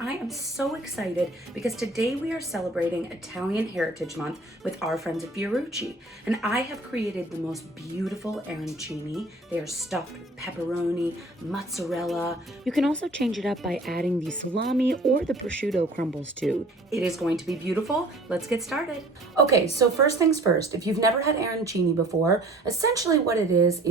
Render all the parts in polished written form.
I am so excited because today we are celebrating Italian Heritage Month with our friends at Fiorucci. And I have created the most beautiful arancini. They are stuffed with pepperoni, mozzarella. You can also change it up by adding the salami or the prosciutto crumbles too. It is going to be beautiful. Let's get started. Okay, so first things first, if you've never had arancini before, essentially what it is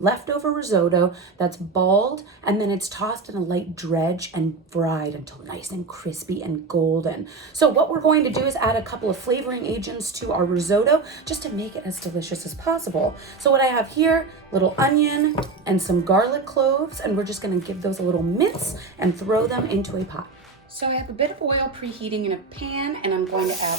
leftover risotto that's balled, and then it's tossed in a light dredge and fried until nice and crispy and golden. So what we're going to do is add a couple of flavoring agents to our risotto just to make it as delicious as possible. So what I have here, little onion and some garlic cloves, and we're just gonna give those a little mince and throw them into a pot. So I have a bit of oil preheating in a pan, and I'm going to add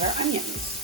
our onions.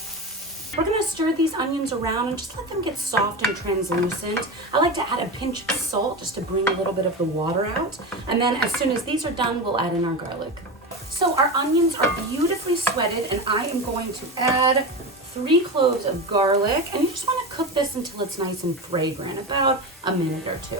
We're gonna stir these onions around and just let them get soft and translucent. I like to add a pinch of salt just to bring a little bit of the water out. And then as soon as these are done, we'll add in our garlic. So our onions are beautifully sweated, and I am going to add 3 cloves of garlic. And you just wanna cook this until it's nice and fragrant, about a minute or 2.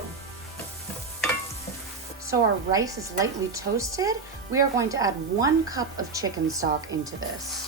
So our rice is lightly toasted. We are going to add 1 cup of chicken stock into this.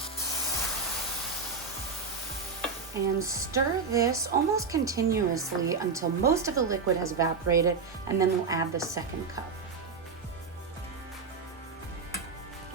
And stir this almost continuously until most of the liquid has evaporated, and then we'll add the second cup.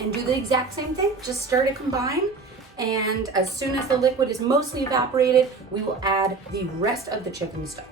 And do the exact same thing, just stir to combine, and as soon as the liquid is mostly evaporated, we will add the rest of the chicken stock.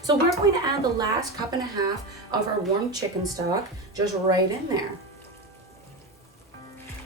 So we're going to add the last 1.5 cups of our warm chicken stock just right in there.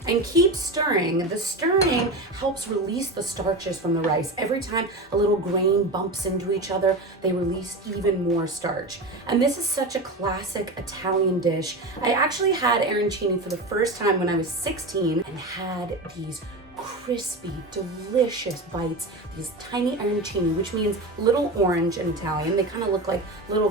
And keep stirring. The stirring helps release the starches from the rice. Every time a little grain bumps into each other, they release even more starch. And this is such a classic Italian dish. I actually had arancini for the first time when I was 16 and had these crispy, delicious bites, these tiny arancini, which means little orange in Italian. They kind of look like little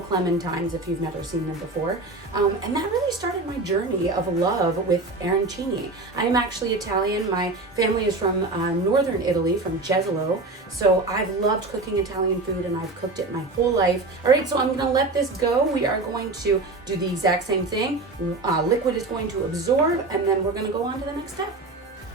clementines if you've never seen them before. And that really started my journey of love with arancini. I am actually Italian. My family is from northern Italy, from Jesolo. So I've loved cooking Italian food, and I've cooked it my whole life. All right, so I'm gonna let this go. We are going to do the exact same thing. Liquid is going to absorb, and then we're gonna go on to the next step.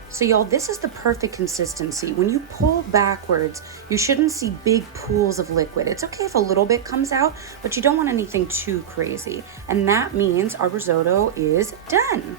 So y'all, this is the perfect consistency. When you pull backwards, you shouldn't see big pools of liquid. It's okay if a little bit comes out, but you don't want anything too crazy. And that means our risotto is done.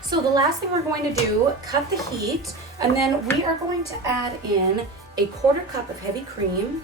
So the last thing we're going to do, cut the heat, and then we are going to add in a 1/4 cup of heavy cream,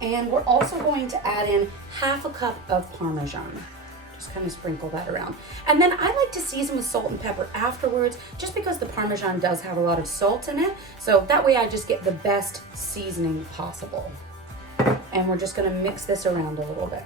and we're also going to add in 1/2 cup of Parmesan. Just kind of sprinkle that around. And then I like to season with salt and pepper afterwards, just because the Parmesan does have a lot of salt in it. So that way I just get the best seasoning possible. And we're just gonna mix this around a little bit.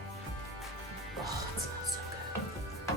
Oh, it smells so good.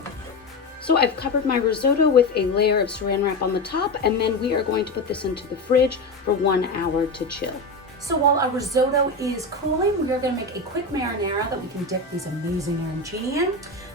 So I've covered my risotto with a layer of saran wrap on the top, and then we are going to put this into the fridge for 1 hour to chill. So while our risotto is cooling, we are gonna make a quick marinara that we can dip these amazing arancini in.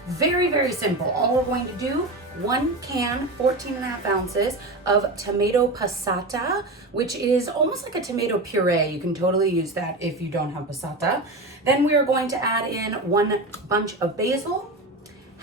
Very, very simple. All we're going to do, 1 can, 14.5 ounces of tomato passata, which is almost like a tomato puree. You can totally use that if you don't have passata. Then we are going to add in 1 bunch of basil,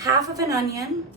1/2 of an onion,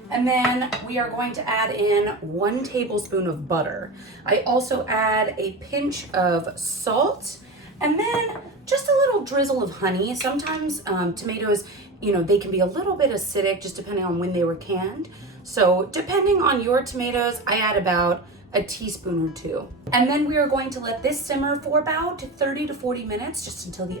and then we are going to add in 1 tablespoon of butter. I also add a pinch of salt, and then just a little drizzle of honey. Sometimes tomatoes, they can be a little bit acidic just depending on when they were canned. So depending on your tomatoes, I add about a teaspoon or 2. And then we are going to let this simmer for about 30 to 40 minutes, just until the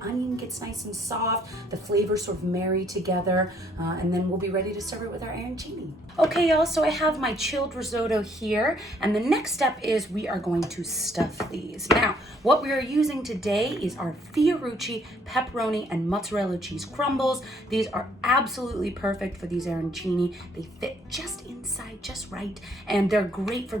onion gets nice and soft, the flavors sort of marry together, and then we'll be ready to serve it with our arancini. Okay, y'all, so I have my chilled risotto here, and the next step is we are going to stuff these. Now, what we are using today is our Fiorucci pepperoni and mozzarella cheese crumbles. These are absolutely perfect for these arancini. They fit just inside, just right, and they're great for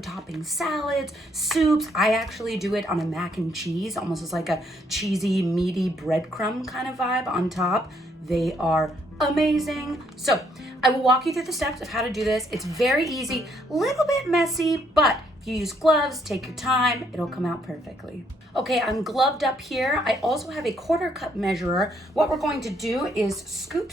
topping salads, soups. I actually do it on a mac and cheese, almost as like a cheesy, meaty breadcrumb kind of vibe on top. They are amazing. So I will walk you through the steps of how to do this. It's very easy, a little bit messy, but if you use gloves, take your time, it'll come out perfectly. Okay, I'm gloved up here. I also have a 1/4 cup measurer. What we're going to do is scoop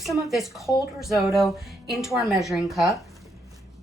some of this cold risotto into our measuring cup.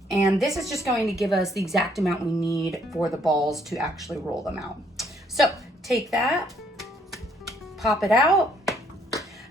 And this is just going to give us the exact amount we need for the balls to actually roll them out. So take that, pop it out,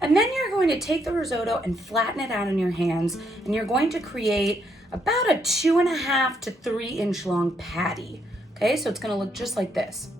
and then you're going to take the risotto and flatten it out in your hands, and you're going to create about a 2.5 to 3 inch long patty. Okay, so it's gonna look just like this.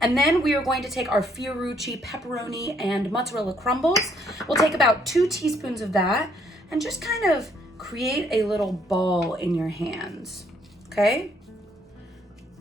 And then we are going to take our Fiorucci pepperoni and mozzarella crumbles. We'll take about 2 teaspoons of that and just kind of create a little ball in your hands, okay?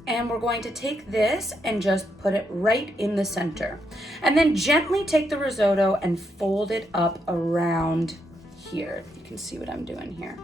And we're going to take this and just put it right in the center. And then gently take the risotto and fold it up around here. You can see what I'm doing here.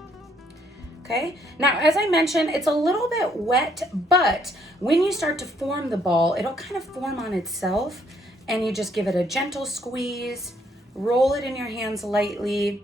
Okay, now as I mentioned, it's a little bit wet, but when you start to form the ball, it'll kind of form on itself, and you just give it a gentle squeeze, roll it in your hands lightly,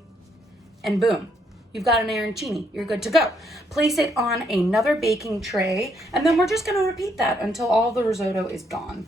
and boom, you've got an arancini. You're good to go. Place it on another baking tray, and then we're just gonna repeat that until all the risotto is gone.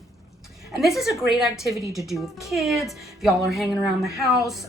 And this is a great activity to do with kids, if y'all are hanging around the house.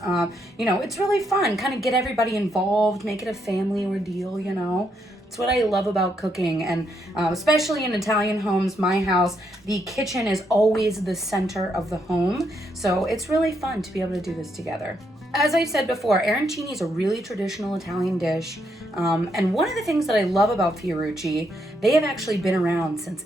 You know, it's really fun, kind of get everybody involved, make it a family ordeal, you know. It's what I love about cooking, and especially in Italian homes, my house, the kitchen is always the center of the home. So it's really fun to be able to do this together. As I said before, arancini is a really traditional Italian dish. And one of the things that I love about Fiorucci, they have actually been around since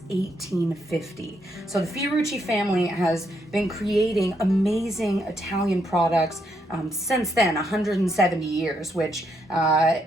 1850. So the Fiorucci family has been creating amazing Italian products since then, 170 years, which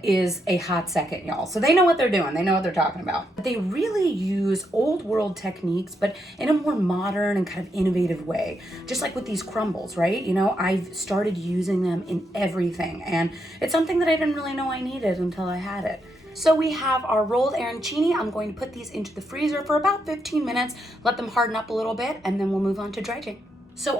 is a hot second, y'all. So they know what they're doing. They know what they're talking about. They really use old world techniques, but in a more modern and kind of innovative way. Just like with these crumbles, right? You know, I've started using them in everything, and it's something that I didn't really know I needed until I had it. So we have our rolled arancini. I'm going to put these into the freezer for about 15 minutes, let them harden up a little bit, and then we'll move on to dredging. So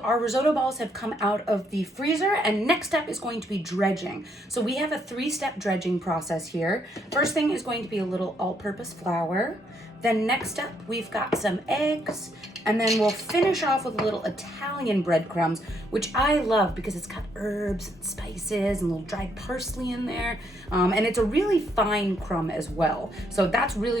our risotto balls have come out of the freezer, and next step is going to be dredging. So we have a 3-step dredging process here. First thing is going to be a little all-purpose flour. Then next up, we've got some eggs, and then we'll finish off with a little Italian breadcrumbs, which I love because it's got herbs and spices and a little dried parsley in there. And it's a really fine crumb as well. So that's really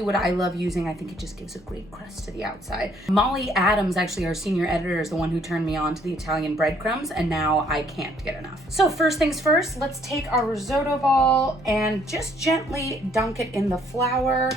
what I love using. I think it just gives a great crust to the outside. Molly Adams, actually our senior editor, is the one who turned me on to the Italian breadcrumbs, and now I can't get enough. So first things first, let's take our risotto ball and just gently dunk it in the flour.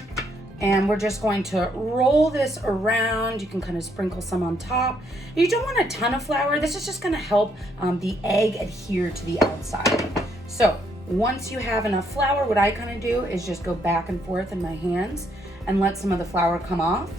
And we're just going to roll this around. You can kind of sprinkle some on top. You don't want a ton of flour. This is just gonna help the egg adhere to the outside. So once you have enough flour, what I kind of do is just go back and forth in my hands and let some of the flour come off.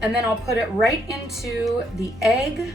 And then I'll put it right into the egg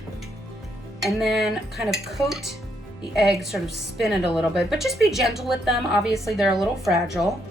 and then kind of coat the egg, sort of spin it a little bit, but just be gentle with them. Obviously they're a little fragile.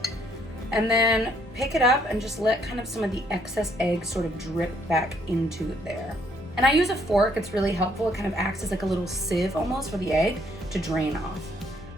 And then pick it up and just let kind of some of the excess egg sort of drip back into there. And I use a fork, it's really helpful. It kind of acts as like a little sieve almost for the egg to drain off.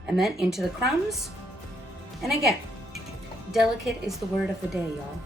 And then into the crumbs. And again, delicate is the word of the day, y'all.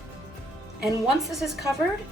And once this is covered,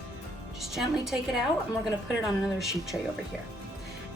just gently take it out, and we're gonna put it on another sheet tray over here.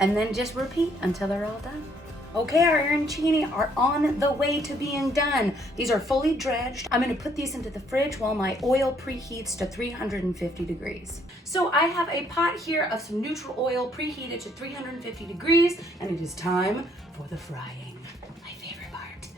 And then just repeat until they're all done. Okay, our arancini are on the way to being done. These are fully dredged. I'm gonna put these into the fridge while my oil preheats to 350 degrees. So I have a pot here of some neutral oil preheated to 350 degrees, and it is time for the frying, my favorite part.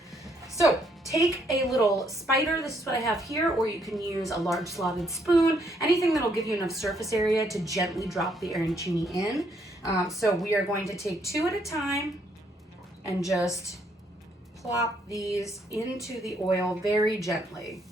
So take a little spider, this is what I have here, or you can use a large slotted spoon, anything that'll give you enough surface area to gently drop the arancini in. So we are going to take 2 at a time and just plop these into the oil very gently.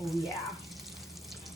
Oh yeah,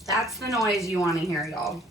that's the noise you want to hear, y'all.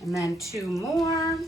And then 2 more,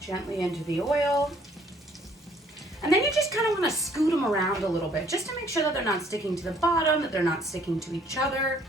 gently into the oil. And then you just kind of want to scoot them around a little bit, just to make sure that they're not sticking to the bottom, that they're not sticking to each other.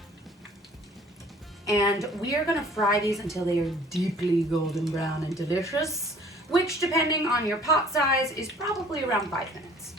And we are gonna fry these until they are deeply golden brown and delicious, which, depending on your pot size, is probably around 5 minutes.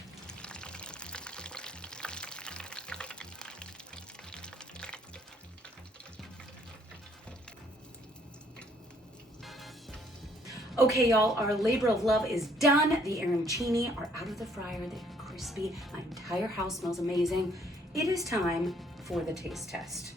Okay, y'all, our labor of love is done. The arancini are out of the fryer. They're crispy. My entire house smells amazing. It is time for the taste test.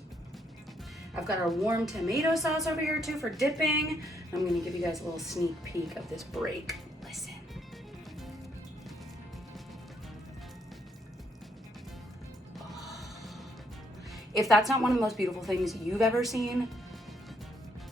I've got our warm tomato sauce over here too for dipping. I'm gonna give you guys a little sneak peek of this break. Listen. If that's not one of the most beautiful things you've ever seen,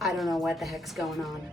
I don't know what the heck's going on.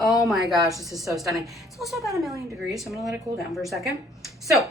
Oh my gosh, this is so stunning. It's also about 1,000,000 degrees, so I'm gonna let it cool down for a second. So,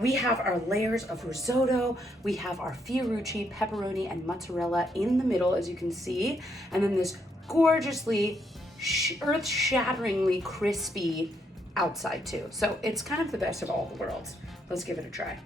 we have our layers of risotto. We have our Fiorucci, pepperoni, and mozzarella in the middle, as you can see. And then this gorgeously, earth-shatteringly crispy outside too. So it's kind of the best of all the worlds. Let's give it a try.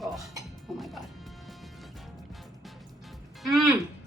Oh my God.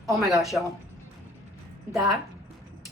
Oh my gosh, y'all. That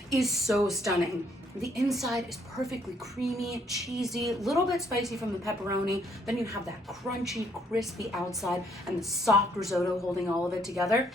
is so stunning. The inside is perfectly creamy, cheesy, a little bit spicy from the pepperoni. Then you have that crunchy, crispy outside and the soft risotto holding all of it together.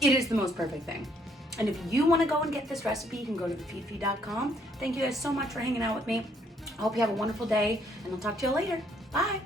It is the most perfect thing. And if you want to go and get this recipe, you can go to thefeedfeed.com. Thank you guys so much for hanging out with me. I hope you have a wonderful day, and I'll talk to you later. Bye.